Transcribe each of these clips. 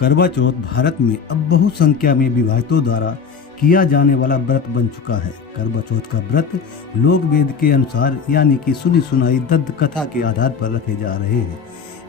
करवा चौथ भारत में अब बहु संख्या में विवाहितों द्वारा किया जाने वाला व्रत बन चुका है। करवा चौथ का व्रत लोक वेद के अनुसार यानी कि सुनी सुनाई दंत कथा के आधार पर रखे जा रहे हैं।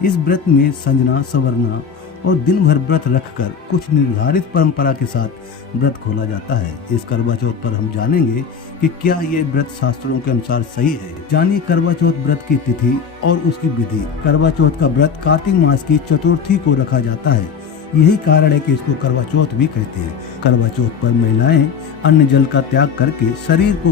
इस व्रत में संजना संवरना और दिन भर व्रत रखकर कुछ निर्धारित परंपरा के साथ व्रत खोला जाता है। इस करवा चौथ पर हम जानेंगे कि क्या ये व्रत शास्त्रों के अनुसार सही है। जानिए करवा चौथ व्रत की तिथि और उसकी विधि। करवा चौथ का व्रत कार्तिक मास की चतुर्थी को रखा जाता है। यही कारण है कि इसको करवा चौथ भी कहते हैं। करवा चौथ पर महिलाएं अन्न जल का त्याग करके शरीर को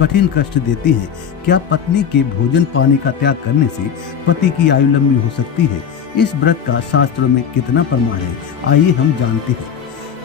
कठिन कष्ट देती है। क्या पत्नी के भोजन पानी का त्याग करने से पति की आयु लंबी हो सकती है? इस व्रत का शास्त्रों में कितना प्रमाण है, आइए हम जानते हैं।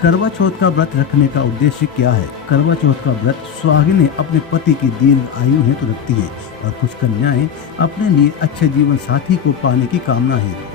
करवा चौथ का व्रत रखने का उद्देश्य क्या है? करवा चौथ का व्रत सुहागिनें अपने पति की दीर्घ आयु हेतु रखती है और कुछ कन्याएं अपने लिए अच्छे जीवन साथी को पाने की कामना है।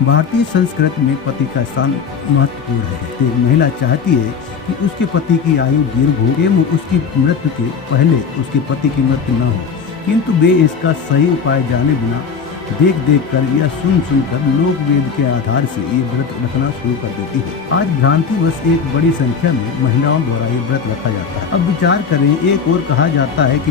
भारतीय संस्कृति में पति का स्थान महत्वपूर्ण है। एक महिला चाहती है कि उसके पति की आयु दीर्घ हो एवं उसकी मृत्यु के पहले उसके पति की मृत्यु न हो, किंतु वे इसका सही उपाय जाने बिना देख देख कर या सुन कर लोक वेद के आधार से ये व्रत रखना शुरू कर देती है। आज भ्रांतिवश एक बड़ी संख्या में महिलाओं द्वारा ये व्रत रखा जाता है। अब विचार करें, एक ओर कहा जाता है कि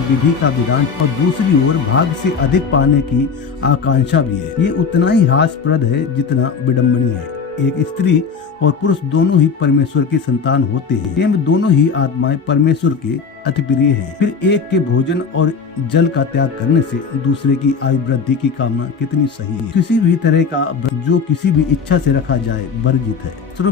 विधि का विधान और दूसरी ओर भाग्य से अधिक पाने की आकांक्षा भी है। ये उतना ही हास्यप्रद है जितना विडम्बनीय है। एक स्त्री और पुरुष दोनों ही परमेश्वर के संतान होते हैं एवं दोनों ही आत्माएं परमेश्वर के अति प्रिय है। फिर एक के भोजन और जल का त्याग करने से दूसरे की आयु वृद्धि की कामना कितनी सही है। किसी भी तरह का जो किसी भी इच्छा से रखा जाए वर्जित है। शास्त्रों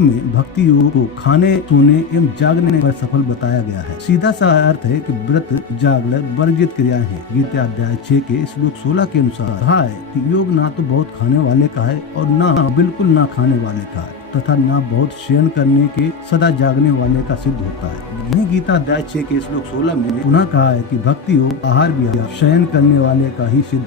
में भक्ति योग को खाने सोने एवं जागने पर सफल बताया गया है। सीधा सा अर्थ है कि व्रत जागरण वर्जित क्रियाएं हैं। गीता अध्याय 6 के श्लोक 16 के अनुसार कहा है कि योग ना तो बहुत खाने वाले का है और ना बिल्कुल ना खाने वाले का है, तथा ना बहुत शयन करने के सदा जागने वाले का सिद्ध होता है। यही गीता अध्याय 6 के श्लोक 16 में पुनः कहा है कि भक्ति योग आहार भी शयन करने वाले का ही सिद्ध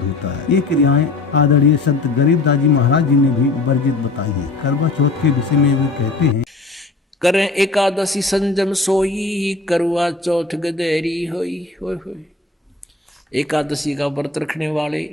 होता है। ये क्रियाएं आदरणीय संत गरीबदास जी महाराज जी ने भी वर्जित बताई है। करवा चौथ के विषय में वो कहते हैं, करें एकादशी संजम सोई, करवा चौथ गदेरी होई। होय होय। एकादशी का व्रत रखने वाले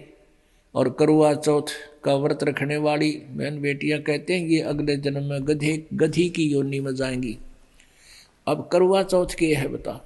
और करवा चौथ का व्रत रखने वाली बहन बेटियां कहते हैं ये अगले जन्म में गधी की योनि में जाएंगी। अब करवा चौथ के है बता।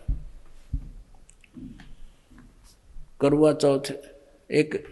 करवा चौथ एक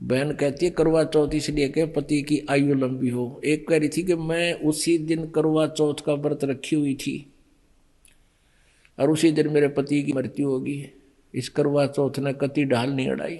बहन कहती है करवा चौथ इसलिए कि पति की आयु लंबी हो। एक कह रही थी कि मैं उसी दिन करवा चौथ का व्रत रखी हुई थी और उसी दिन मेरे पति की मृत्यु होगी। इस करवा चौथ ने कति ढाल नहीं अड़ाई।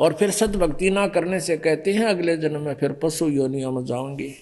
और फिर सद्भक्ति ना करने से कहते हैं अगले जन्म में फिर पशु योनियों में जाओगे।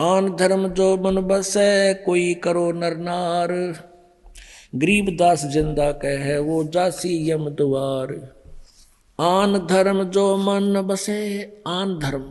आन धर्म जो मन बसे, कोई करो नर नार, गरीबदास जिंदा कहे वो जासी यम द्वार। आन धर्म जो मन बसे, आन धर्म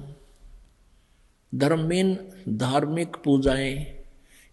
धर्म में धार्मिक पूजाएं,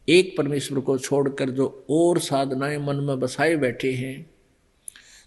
एक परमेश्वर को छोड़कर जो और साधनाएं मन में बसाए बैठे हैं,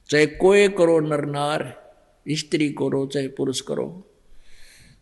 चाहे कोई करो नर नार, स्त्री करो चाहे पुरुष करो।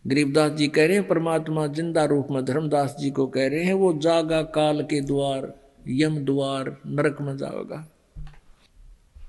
गरीबदास जी कह रहे हैं परमात्मा जिंदा रूप में धर्मदास जी को कह रहे हैं वो जागा काल के द्वार, यम द्वार, नरक में जाओगा।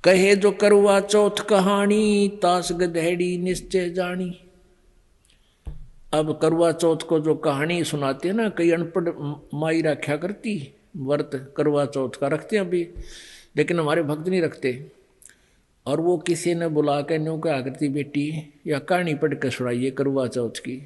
कहे जो करवा चौथ कहानी, तास गधेड़ी निश्चय जानी। अब करवा चौथ को जो कहानी सुनाते हैं ना, कई अनपढ़ माई रखा करती व्रत करवा चौथ का रखते हैं अभी, लेकिन हमारे भक्त नहीं रखते। और वो किसी ने बुला के न्यू क्या करती बेटी या कहानी पढ़ के सुनाइए करवा चौथ की।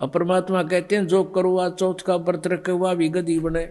अब परमात्मा कहते हैं जो करवा चौथ का व्रत रखे वह भी गधी बने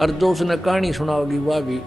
और जो उसने कहानी सुनाओगी वह भी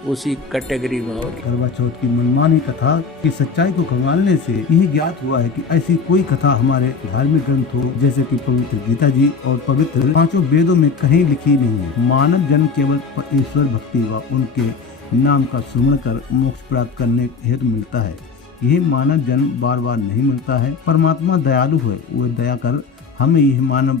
उसी कैटेगरी में होगी। करवा चौथ की मनमानी कथा की सच्चाई को खंगालने से यही ज्ञात हुआ है कि ऐसी कोई कथा हमारे धार्मिक ग्रंथ हो जैसे कि पवित्र गीता जी और पवित्र पांचों वेदों में कहीं लिखी नहीं है। मानव जन्म केवल ईश्वर भक्ति व उनके नाम का सुमरण कर मोक्ष प्राप्त करने हेतु मिलता है। यही मानव जन्म बार बार नहीं मिलता है। परमात्मा दयालु है, वो दया कर हमें यह मानव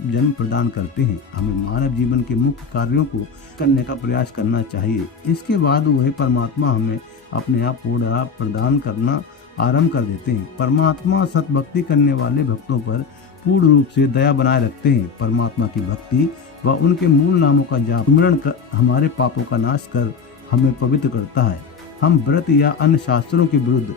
जन्म प्रदान करते हैं। हमें मानव जीवन के मुख्य कार्यों को करने का प्रयास करना चाहिए। इसके बाद वह परमात्मा हमें अपने आप पूर्ण प्रदान करना आरंभ कर देते हैं। परमात्मा सतभक्ति करने वाले भक्तों पर पूर्ण रूप से दया बनाए रखते हैं। परमात्मा की भक्ति व उनके मूल नामों का जाप स्मरण कर हमारे पापों का नाश कर हमें पवित्र करता है। हम व्रत या अन्य शास्त्रों के विरुद्ध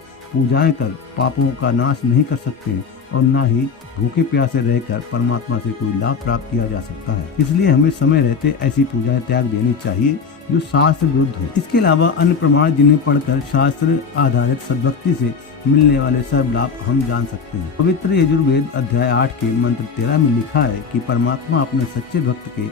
पूजाएं कर पापों का नाश नहीं कर सकते और न ही भूखे प्यासे रहकर परमात्मा से कोई लाभ प्राप्त किया जा सकता है। इसलिए हमें समय रहते ऐसी पूजाएं त्याग देनी चाहिए जो शास्त्र विरुद्ध हो। इसके अलावा अन्य प्रमाण जिन्हें पढ़कर शास्त्र आधारित सद्भक्ति से मिलने वाले सर्व लाभ हम जान सकते हैं। पवित्र यजुर्वेद अध्याय 8 के मंत्र 13 में लिखा है कि परमात्मा अपने सच्चे भक्त के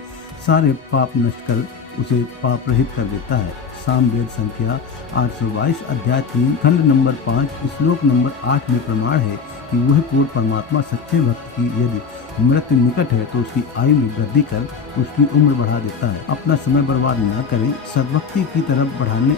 सारे पाप नष्ट कर उसे पाप रहित कर देता है। सामवेद संख्या 822 अध्याय 3 खंड नंबर 5 श्लोक नंबर 8 में प्रमाण है कि वह पूर्ण परमात्मा सच्चे भक्त की यदि मृत्यु निकट है तो उसकी आयु में वृद्धि कर उसकी उम्र बढ़ा देता है। अपना समय बर्बाद न करें, सद्भक्ति की तरफ बढ़ाने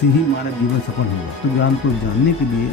से ही मानव जीवन सफल होगा। तो ज्ञान को जानने के लिए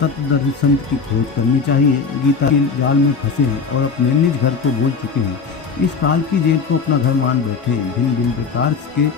तत्वदर्शी संत की खोज करनी चाहिए। गीता के जाल में फंसे हैं और अपने निज घर को भूल चुके हैं। इस काल की जेल को अपना घर मान बैठे हैं। भिन्न भिन्न प्रकार के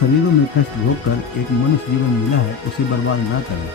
शरीरों में कष्ट भोग कर एक मनुष्य जीवन मिला है, उसे बर्बाद न करें।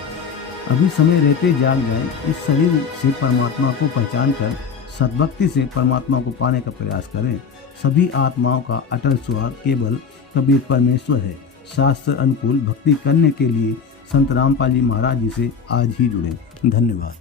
अभी समय रहते जाग जाए। इस शरीर से परमात्मा को पहचान कर सद्भक्ति से परमात्मा को पाने का प्रयास करें। सभी आत्माओं का अटल स्वार केवल कबीर परमेश्वर है। शास्त्र अनुकूल भक्ति करने के लिए संत रामपाल जी महाराज जी से आज ही जुड़ें। धन्यवाद।